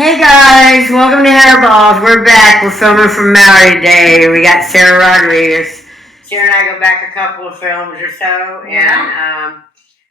Hey guys, welcome to HAIRBALLS. We're back. We're filming from Maui today. We got Sarah Rodriguez. Sarah and I go back a couple of films or so, and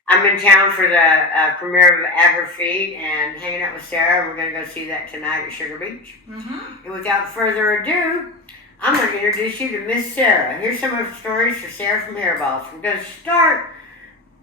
I'm in town for the premiere of At Her Feet and hanging out with Sarah. We're going to go see that tonight at Sugar Beach. And without further ado, I'm going to introduce you to Miss Sarah. Here's some of her stories for Sarah from HAIRBALLS. We're going to start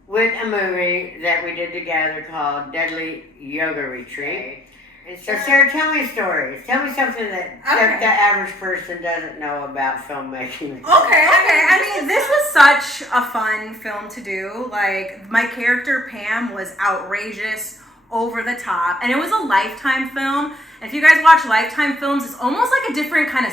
with a movie that we did together called Deadly Yoga Retreat. And so, Sarah, tell me stories. Tell me something that the average person doesn't know about filmmaking. Okay. I mean, this was such a fun film to do. Like, my character, Pam, was outrageous, over the top. And it was a Lifetime film. And if you guys watch Lifetime films, it's almost like a different kind of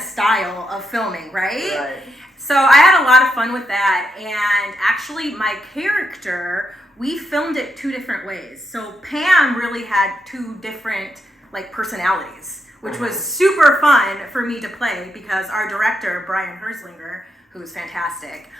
style of filming, right? So I had a lot of fun with that. And actually, my character, we filmed it two different ways. So Pam really had two different personalities, which was super fun for me to play because our director, Brian Herzlinger, who's fantastic,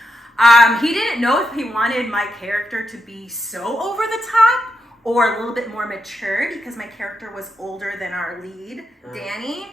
he didn't know if he wanted my character to be so over the top or a little bit more mature because my character was older than our lead, Danny.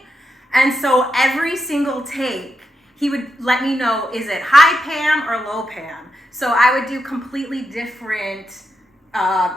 And so every single take, he would let me know, is it high Pam or low Pam? So I would do completely different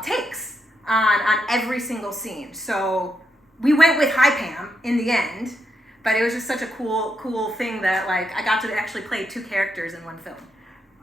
takes on every single scene. So we went with high Pam in the end, but it was just such a cool thing that I got to actually play two characters in one film.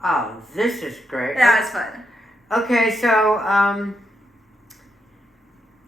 Oh, this is great. That was fun. Okay, so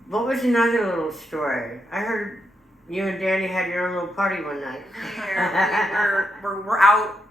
what was another little story? I heard you and Danny had your own little party one night. We're out.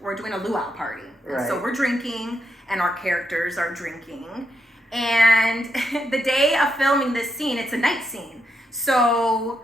We're doing a luau party, right. So we're drinking, and our characters are drinking. And the day of filming this scene, it's a night scene. So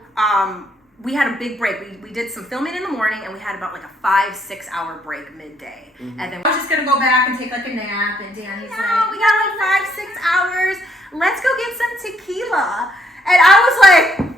we had a big break. We did some filming in the morning, and we had about a 5-6 hour break midday. And then I was just gonna go back and take a nap. And Danny's we got 5-6 hours. Let's go get some tequila. And I was like,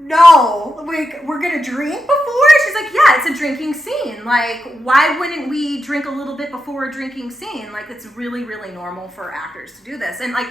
no, we're gonna drink before? She's like, yeah, it's a drinking scene. Why wouldn't we drink a little bit before a drinking scene? It's really, really normal for actors to do this. And I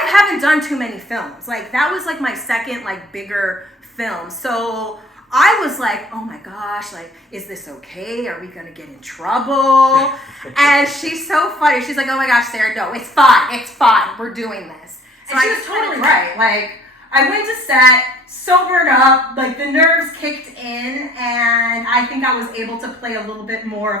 haven't done too many films. That was my second bigger film. So I was like, oh my gosh, is this okay? Are we gonna get in trouble? And she's so funny. She's like, oh my gosh, Sarah, no, it's fine. We're doing this. So she was totally right. I went to set, sobered up, the nerves kicked in, and I think I was able to play a little bit more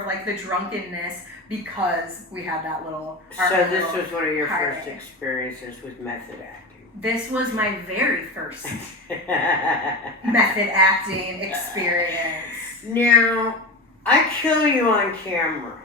of the drunkenness because we had that little. So this was one of your first experiences with method acting? This was my very first method acting experience. Now, I kill you on camera.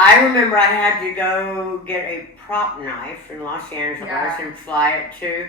I remember I had to go get a prop knife in Los Angeles and fly it to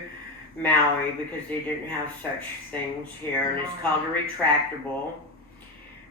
Maui because they didn't have such things here. And it's called a retractable.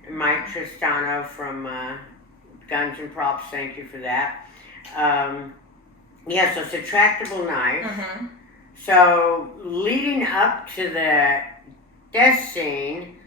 Mike Tristano from Guns and Props, thank you for that. So it's a retractable knife. So leading up to the death scene,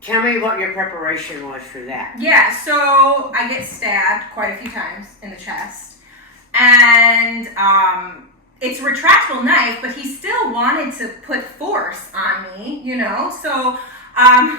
tell me what your preparation was for that. Yeah, so I get stabbed quite a few times in the chest. And it's a retractable knife, but he still wanted to put force on me, So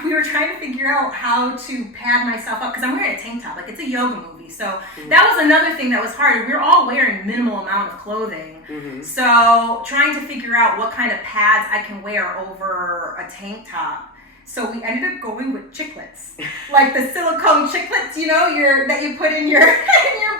we were trying to figure out how to pad myself up, because I'm wearing a tank top. It's a yoga movie. So that was another thing that was hard. We were all wearing minimal amount of clothing. So trying to figure out what kind of pads I can wear over a tank top. So we ended up going with chiclets, the silicone chiclets, that you put in your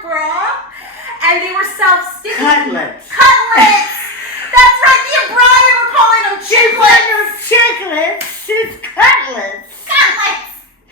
bra, and they were self-sticking. Cutlets. That's right. Me and Brian were calling them chiclets. Chiclets. It's cutlets.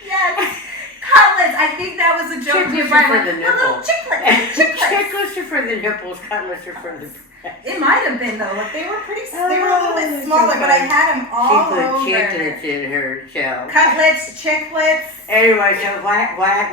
Yes. Cutlets. I think that was a joke. Chiclets are for the nipples. Little chiclets. Chiclets are for the nipples. Cutlets are for the breast. It might have been though. They were they were a little bit smaller, but I had them all over. She put chiclets in her shell. Cutlets, chiclets. Anyway, so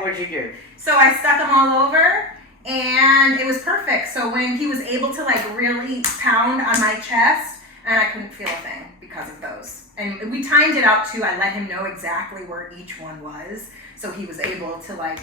what'd you do? So I stuck them all over, and it was perfect. So when he was able to really pound on my chest, and I couldn't feel a thing because of those. And we timed it out too. I let him know exactly where each one was, so he was able to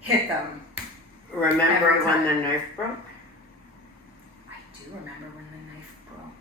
hit them. Remember when the knife broke? do remember when the knife broke.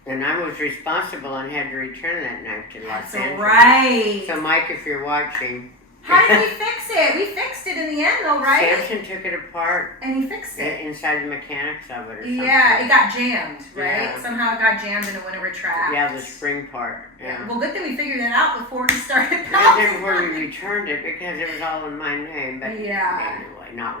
And I was responsible and had to return that knife to Los Angeles. Right. So, Mike, if you're watching. How did we fix it? We fixed it in the end, though, right? Samson took it apart. And he fixed it. Inside the mechanics of it or something. Yeah, it got jammed, right? Yeah. Somehow it got jammed and it wouldn't retract. Yeah, the spring part. Yeah. Well, good thing we figured it out before we started. Before we returned it because it was all in my name. But yeah. Anyway, not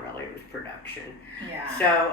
really. It was production. Yeah. So,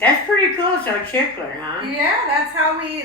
that's pretty cool. So Chickler, huh? Yeah, that's how we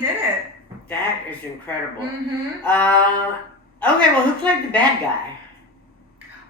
did it. That is incredible. Mm-hmm. Okay, well, who played the bad guy?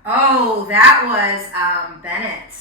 Oh, that was Bennett.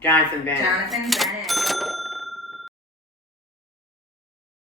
Jonathan Bennett. Jonathan Bennett.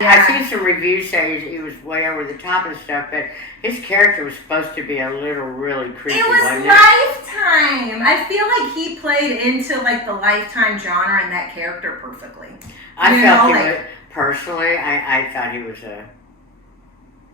I've seen some reviews say he was way over the top and stuff, but his character was supposed to be a little really creepy. It was wasn't Lifetime. I feel like he played into like the Lifetime genre and that character perfectly. I felt he was, personally, I thought he was a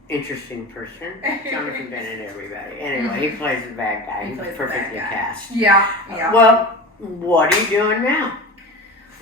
interesting person. Jonathan Bennett, everybody. Anyway, he plays the bad guy. He was perfectly cast. Yeah, yeah. Well, what are you doing now?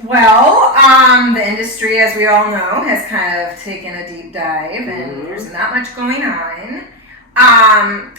Well, the industry, as we all know, has kind of taken a deep dive, and there's not much going on.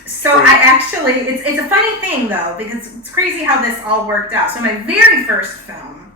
So I actually, it's a funny thing though, because it's crazy how this all worked out. So my very first film,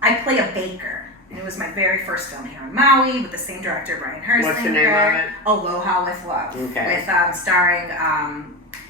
I play a baker. And it was my very first film here on Maui with the same director, Brian Herslinger. What's the name of it? Aloha with Love. Okay. With starring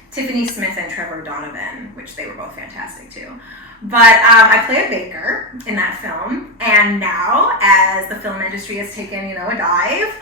Tiffany Smith and Trevor Donovan, which they were both fantastic too. But I play a baker in that film, and now as the film industry has taken, a dive,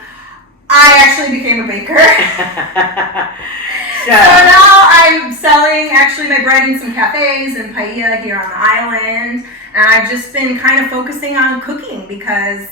I actually became a baker. So now I'm selling actually my bread in some cafes and paella here on the island, and I've just been kind of focusing on cooking because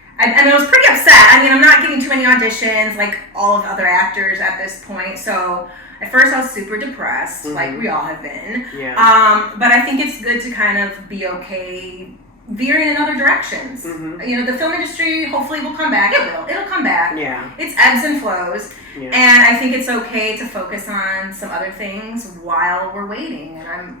I was pretty upset. I mean, I'm not getting too many auditions like all of the other actors at this point, so at first I was super depressed, like we all have been. Yeah. But I think it's good to kind of be okay veering in other directions. The film industry hopefully will come back. It will. It'll come back. Yeah. It's ebbs and flows. Yeah. And I think it's okay to focus on some other things while we're waiting. And I'm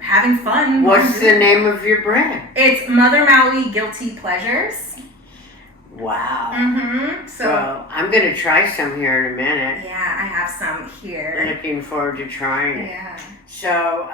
having fun. What's the name of your brand? It's Mother Maui Guilty Pleasures. Wow. So well, I'm going to try some here in a minute. Yeah, I have some here. Looking forward to trying it. Yeah. So,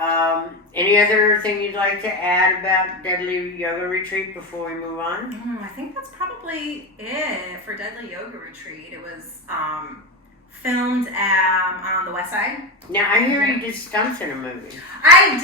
any other thing you'd like to add about Deadly Yoga Retreat before we move on? I think that's probably it for Deadly Yoga Retreat. It was filmed on the west side. Now, I hear you did stunts in a movie. I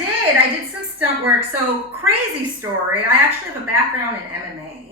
did some stunt work. So, crazy story. I actually have a background in MMA.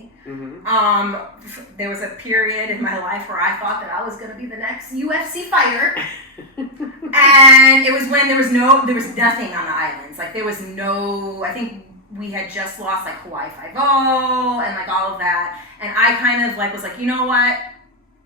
There was a period in my life where I thought that I was going to be the next UFC fighter. And it was when there was nothing on the islands. Like there was no, I think we had just lost like Hawaii 5-0 and like all of that. And I kind of like was like, you know what?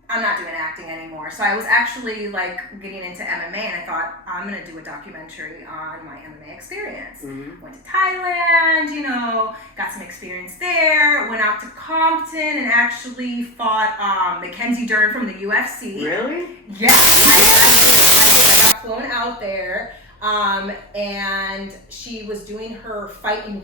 I'm not doing acting anymore. So I was actually like getting into MMA, and I thought I'm going to do a documentary on my MMA experience. Went to Thailand, got some experience there, went out to Compton and actually fought Mackenzie Dern from the UFC. Really? Yeah. I got flown out there. And she was doing her fight in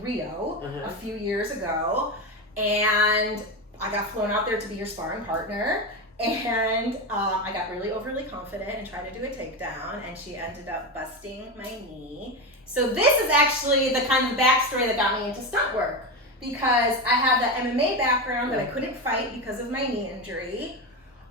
Rio a few years ago. And I got flown out there to be her sparring partner. And I got really overly confident and tried to do a takedown, and she ended up busting my knee. So this is actually the kind of backstory that got me into stunt work, because I have that MMA background that I couldn't fight because of my knee injury.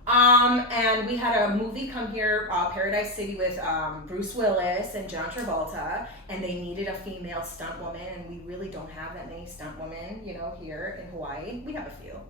And we had a movie come here, Paradise City, with Bruce Willis and John Travolta, and they needed a female stunt woman, and we really don't have that many stunt women, here in Hawaii. We have a few.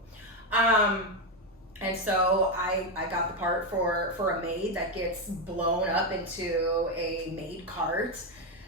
And so I got the part for a maid that gets blown up into a maid cart.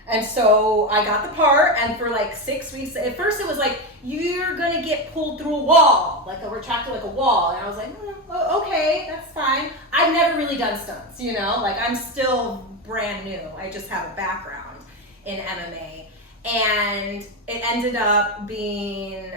And so I got the part, and for like 6 weeks, at first it was like, you're gonna get pulled through a wall, like a retractor, like a wall. And I was like, okay, that's fine. I've never really done stunts, like I'm still brand new. I just have a background in MMA. And it ended up being,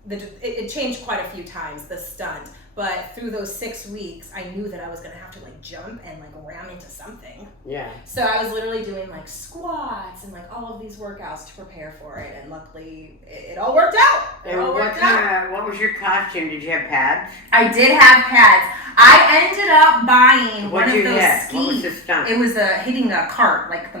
it changed quite a few times, the stunt. But through those 6 weeks, I knew that I was gonna have to like jump and like ram into something. Yeah. So I was literally doing like squats and like all of these workouts to prepare for it, and luckily it all worked out. And what was your costume? Did you have pads? I did have pads. I ended up buying one of those skis. What was the stunt? It was hitting a cart, like the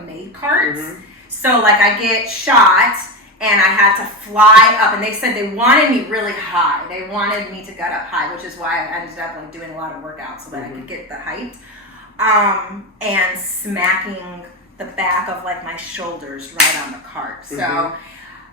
maid carts. Mm-hmm. So like I get shot and I had to fly up, and they said they wanted me really high. They wanted me to get up high, which is why I ended up like doing a lot of workouts so that I could get the height. And smacking the back of like my shoulders right on the cart. So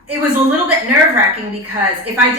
it was a little bit nerve-wracking because if I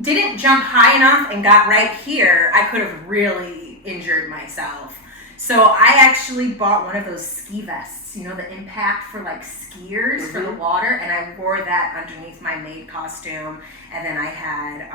didn't jump high enough and got right here, I could have really injured myself. So I actually bought one of those ski vests, you know, the impact for like skiers for the water, and I wore that underneath my maid costume. And then I had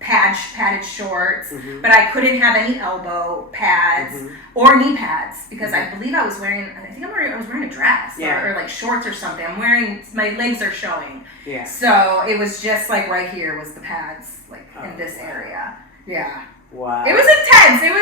padded shorts, but I couldn't have any elbow pads or knee pads because I believe I was wearing, I was wearing a dress or like shorts or something. My legs are showing. Yeah. So it was just like right here was the pads, like in this area. Yeah. Wow. It was intense. It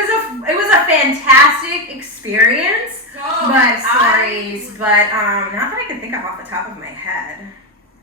was a fantastic experience. Stories, but not that I can think of off the top of my head.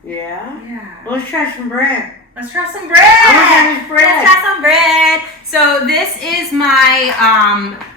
Yeah? Yeah. Well, let's try some bread. Let's try some bread. I want to have this bread. Let's try some bread. So this is my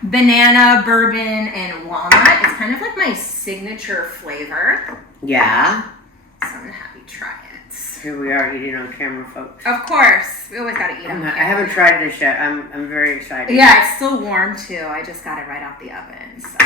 banana, bourbon, and walnut. It's kind of like my signature flavor. Yeah. So I'm gonna have you try it. Here we are eating on camera, folks. Of course. We always gotta eat on camera. I haven't tried this yet. I'm very excited. Yeah, it's still warm too. I just got it right out the oven. So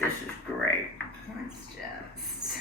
this is great. let's just.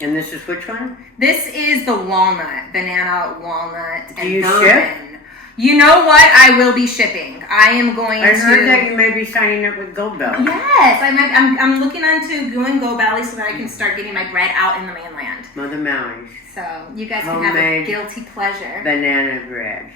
And this is which one? This is the walnut, banana, walnut, and Do you bourbon. You know what? I will be shipping. I am going to. I heard that you may be signing up with Gold Belly. Yes, I'm looking into doing Go Valley so that I can start getting my bread out in the mainland. Mother Maui's. So you guys can have a guilty pleasure. Banana bread.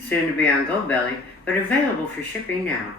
Soon to be on Gold Belly, but available for shipping now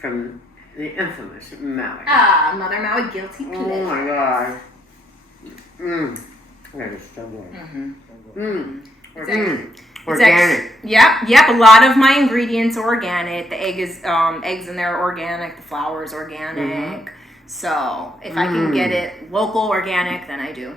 from the infamous Maui. Mother Maui guilty pleasure. Oh my god. That is so good. Organic. Yep. A lot of my ingredients are organic. The eggs in there are organic. The flour is organic. So if I can get it local organic, then I do.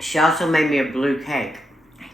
She also made me a blue cake. I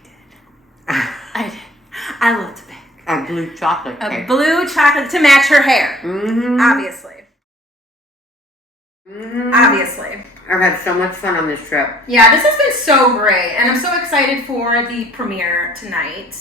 did. I love to bake. A blue chocolate cake. A blue chocolate to match her hair. Obviously. Obviously. I've had so much fun on this trip. Yeah, this has been so great, and I'm so excited for the premiere tonight.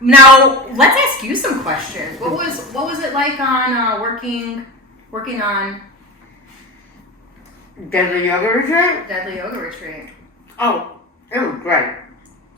Now, let's ask you some questions. What was it like on working on Deadly Yoga Retreat? Deadly Yoga Retreat? Oh, it was great.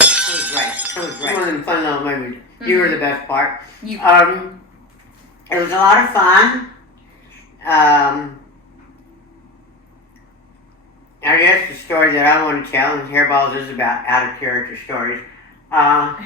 It was great. One of them fun little movies. You were the best part. It was a lot of fun. I guess the story that I want to tell, and Hairballs is about out-of-character stories. I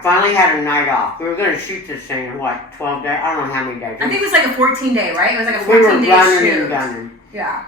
finally had a night off. We were going to shoot this thing in, 12 days? I don't know how many days. I think it was like a 14-day, right? It was like a 14-day We were running shoot. and gunning. Yeah.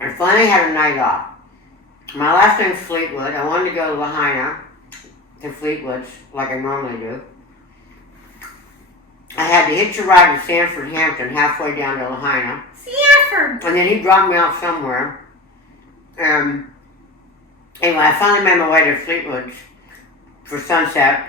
I finally had a night off. My last name's Fleetwood. I wanted to go to Lahaina, to Fleetwood's, like I normally do. I had to hitch a ride with Sanford Hampton halfway down to Lahaina. Sanford! And then he dropped me off somewhere. Anyway, I finally made my way to Fleetwood's for sunset.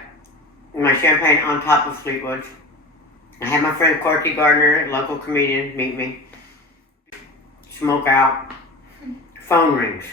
My champagne on top of Fleetwood's. I had my friend Corky Gardner, a local comedian, meet me. Smoke out. Phone rings.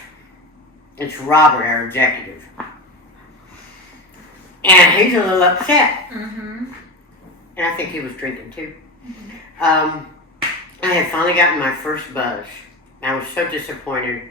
It's Robert, our executive. And he's a little upset. And I think he was drinking too. I had finally gotten my first buzz. I was so disappointed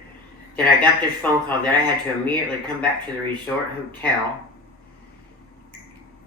that I got this phone call that I had to immediately come back to the resort hotel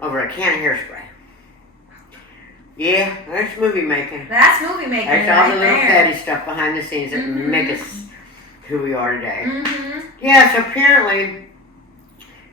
over a can of hairspray. Yeah, that's movie making. That's movie making. That's all the little petty stuff behind the scenes that make us who we are today. Yeah, so apparently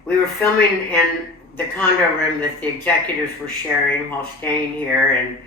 we were filming in the condo room that the executives were sharing while staying here, and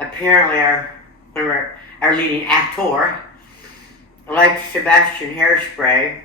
apparently our leading actor liked Sebastian hairspray,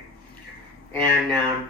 and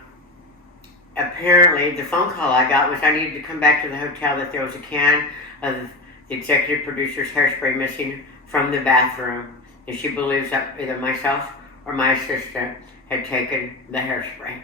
apparently the phone call I got was I needed to come back to the hotel, that there was a can of the executive producer's hairspray missing from the bathroom. And she believes that either myself or my assistant had taken the hairspray.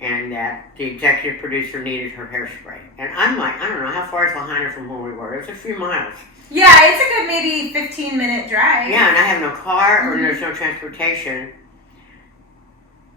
And that the executive producer needed her hairspray. And I'm like, I don't know, how far is Lahaina from where we were? It was a few miles. Yeah, it's a good maybe 15-minute drive. Yeah, and I have no car, or there's no transportation.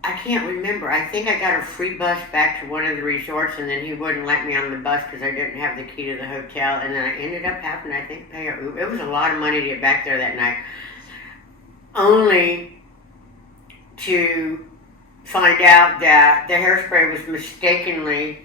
I can't remember. I think I got a free bus back to one of the resorts, and then he wouldn't let me on the bus because I didn't have the key to the hotel. And then I ended up having, I think, pay a Uber. It was a lot of money to get back there that night. Only to find out that the hairspray was mistakenly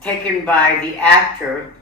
taken by the actor,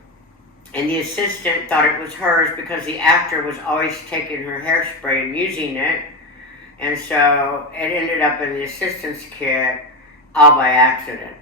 and the assistant thought it was hers because the actor was always taking her hairspray and using it. And so it ended up in the assistant's kit all by accident.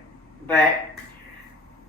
But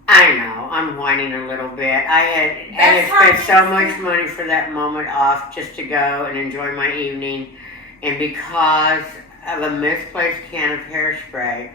I know, I'm whining a little bit. I had spent so much money for that moment off just to go and enjoy my evening. And because of a misplaced can of hairspray,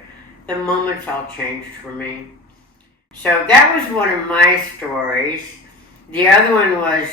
the moments all changed for me. So that was one of my stories. The other one was,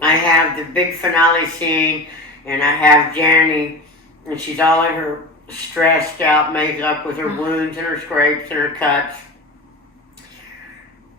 I have the big finale scene, and I have Janny, and she's all in her stressed out makeup with her wounds and her scrapes and her cuts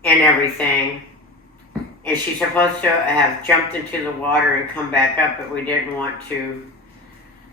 and everything. And she's supposed to have jumped into the water and come back up, but we didn't want to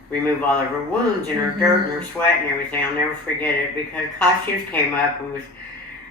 remove all of her wounds and her dirt and her sweat and everything. I'll never forget it, because costumes came up and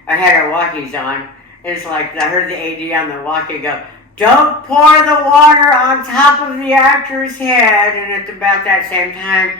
I had her walkies on. And it's like, I heard the AD on the walkie go, "Don't pour the water on top of the actor's head." And at about that same time,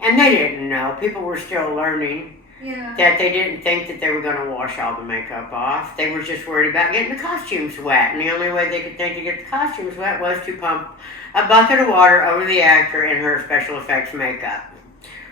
and they didn't know, people were still learning, that they didn't think that they were going to wash all the makeup off. They were just worried about getting the costumes wet. And the only way they could think to get the costumes wet was to pump a bucket of water over the actor in her special effects makeup.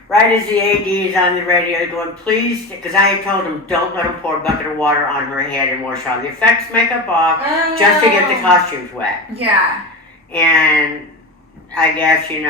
Right as the AD is on the radio going, "Please," because I had told him, don't let him pour a bucket of water on her head and wash all the effects makeup off just to get the costumes wet. Yeah. And I guess, it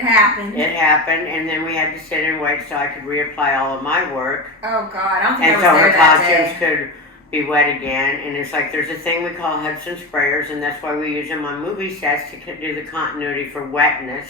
happened. It happened, and then we had to sit and wait so I could reapply all of my work. Oh, God. I don't think and I was so there her that costumes day. could be wet again. And it's like, there's a thing we call Hudson sprayers, and that's why we use them on movie sets to do the continuity for wetness.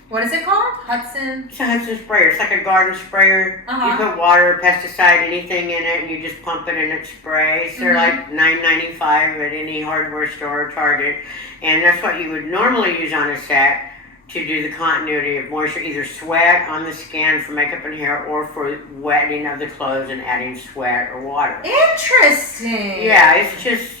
What is it called? Hudson? It's a Hudson sprayer. It's like a garden sprayer. You put water, pesticide, anything in it, and you just pump it and it sprays. They're like $9.95 at any hardware store or Target. And that's what you would normally use on a set to do the continuity of moisture, either sweat on the skin for makeup and hair, or for wetting of the clothes and adding sweat or water. Interesting. Yeah, it's just,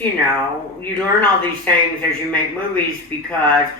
you learn all these things as you make movies, because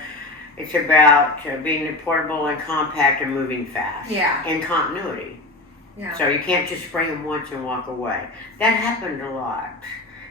it's about being portable and compact and moving fast. Yeah. And continuity. Yeah. So you can't just spray them once and walk away. That happened a lot.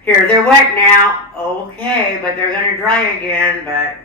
Here, they're wet now. Okay, but they're going to dry again, but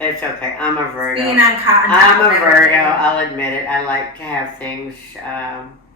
it's okay. I'm a Virgo. Being on cotton. I'm a Virgo. I'll admit it. I like to have things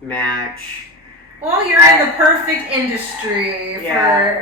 match. Well, you're in the perfect industry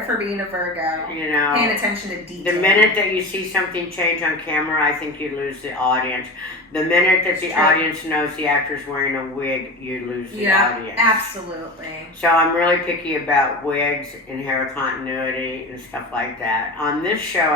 for being a Virgo. Paying attention to detail. The minute that you see something change on camera, I think you lose the audience. The minute that the audience knows the actor's wearing a wig, you lose the audience. Absolutely. So I'm really picky about wigs and hair continuity and stuff like that. On this show,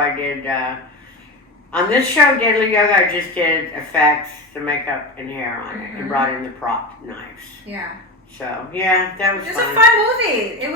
Deadly Yoga, I just did effects, the makeup and hair on it, and brought in the prop knives. Yeah. So that was fun. It was a fun movie. It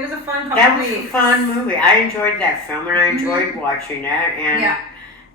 was a fun couple That was weeks. a fun movie. I enjoyed that film, and I enjoyed watching it. And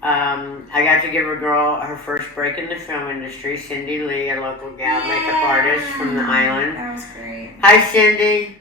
I got to give a girl her first break in the film industry, Cindy Lee, a local gal makeup artist from the island. That was great. Hi, Cindy.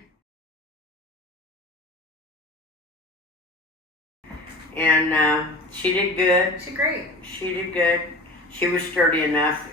And she did good. She's great. She did good. She was sturdy enough.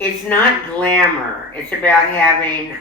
It's not glamour. It's about having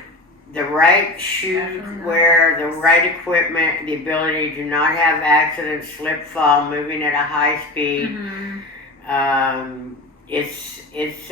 the right shoe wear, the right equipment, the ability to not have accidents, slip, fall, moving at a high speed. It's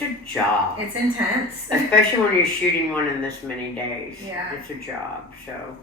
a job. It's intense. Especially when you're shooting one in this many days. Yeah. It's a job. So,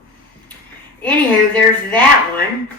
anywho, there's that one.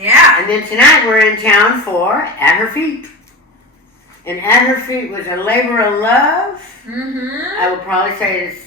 Yeah. And then tonight we're in town for At Her Feet. And At Her Feet was a labor of love. Mm-hmm. I would probably say it's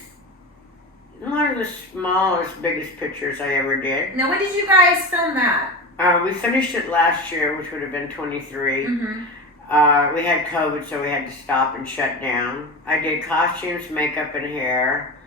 one of the smallest, biggest pictures I ever did. Now, when did you guys film that? We finished it last year, which would have been 23. Mm-hmm. We had COVID, so we had to stop and shut down. I did costumes, makeup, and hair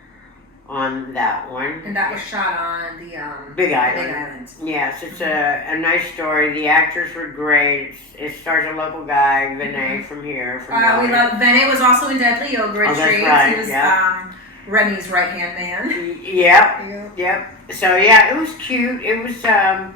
on that one. And that was shot on the Big Island. Big Island. Yes, it's a nice story. The actors were great. It stars a local guy, Vinay, from here. From We love Vinay was also in Deadly Yoga Retreat. That's right, He was yeah. Remy's right hand man. Yep. So yeah, it was cute. It was a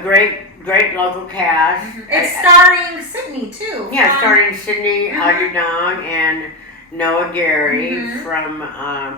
great local cast. It's starring Sydney too. Yeah, starring Sydney Aududong and Noah Gary from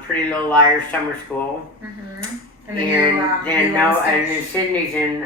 Pretty Little Liars Summer School. And then Sydney's in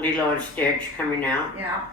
Lilo and Stitch coming out. Yeah.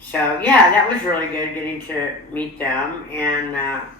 So yeah, that was really good getting to meet them and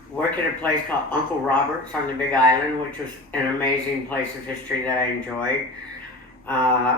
work at a place called Uncle Robert's on the Big Island, which was an amazing place of history that I enjoyed.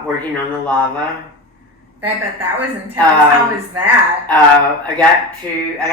Working on the lava. I bet that was intense. How was that? I got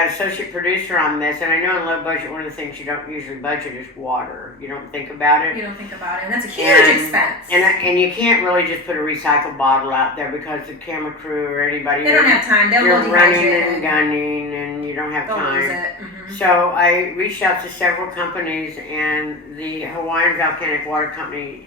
associate producer on this, and I know in low budget, one of the things you don't usually budget is water. You don't think about it. You don't think about it, and that's a huge expense. And you can't really just put a recycled bottle out there because the camera crew or anybody, they don't have time. They'll you're go running dehydrated. and gunning, and you don't have They'll time. lose it. So I reached out to several companies, and the Hawaiian Volcanic Water Company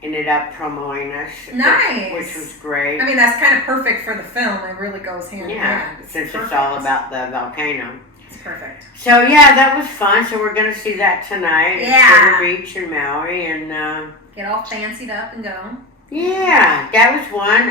ended up promoting us. Nice. Which was great. I mean, that's kind of perfect for the film. It really goes hand in hand. Since it's all about the volcano. It's perfect. So yeah, that was fun. So we're going to see that tonight Yeah. at Sugar Beach in Maui. And get all fancied up and go. Yeah, that was one.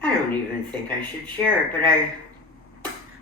I don't even think I should share it, but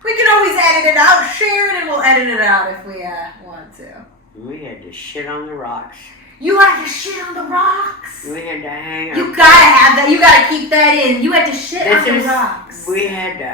we can always edit it out, share it, and we'll edit it out if we want to. We had to shit on the rocks. You had to shit on the rocks. We had to hang on. You gotta have that. You gotta keep that in. You had to shit on the rocks. We had to,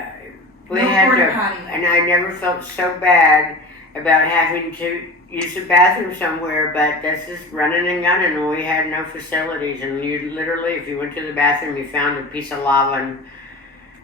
and I never felt so bad about having to use the bathroom somewhere, but this is running and gunning, and we had no facilities, and you literally, if you went to the bathroom, you found a piece of lava and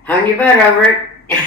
hung your butt over it.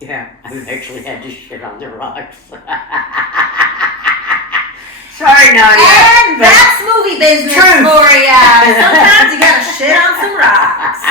Yeah, I've actually had to shit on the rocks. Sorry, Nadia. And that's movie business for ya. Sometimes you gotta shit on some rocks.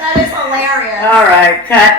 That is hilarious. All right, cut.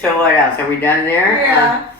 So what else? Are we done there? Yeah.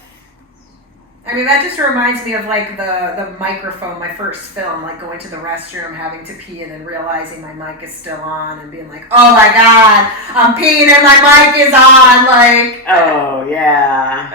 I mean, that just reminds me of like the microphone, my first film, like going to the restroom, having to pee, and then realizing my mic is still on, and being like, "Oh my God, I'm peeing and my mic is on!" Like, oh yeah,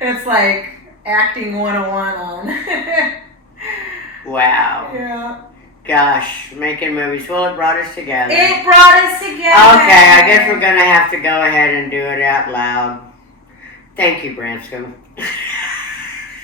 it's like acting 101 on. Wow. Yeah. Gosh, making movies. Well, it brought us together. It brought us together. Okay, I guess we're gonna have to go ahead and do it out loud. Thank you, Branscombe.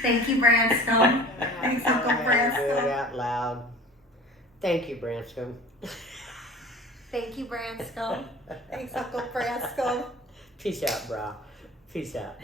Thank you, Branscombe. Thanks, Uncle Do it Branscombe. out loud. Thank you, Branscombe. Thank you, Branscombe. Thanks, Uncle Branscombe. Peace out, brah. Peace out.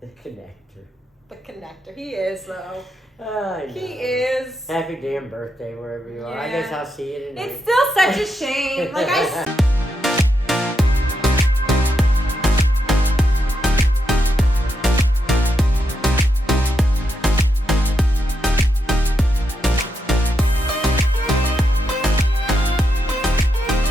The connector. The connector. He is, though. I know. He is. Happy damn birthday wherever you are. I guess I'll see you tonight. It's still such a shame. Like I.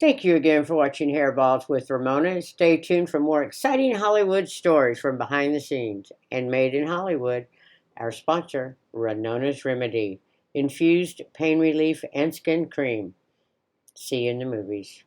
Thank you again for watching Hairballs with RaMona. Stay tuned for more exciting Hollywood stories from behind the scenes and made in Hollywood Our sponsor, RaMona's Remedy, infused pain relief and skin cream. See you in the movies.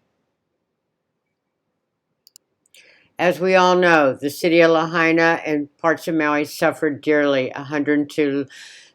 As we all know, the city of Lahaina and parts of Maui suffered dearly. 102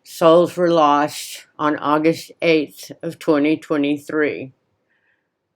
souls were lost on August 8th of 2023.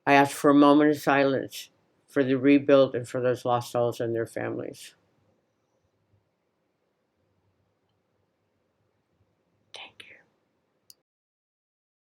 I ask for a moment of silence for the rebuild and for those lost souls and their families.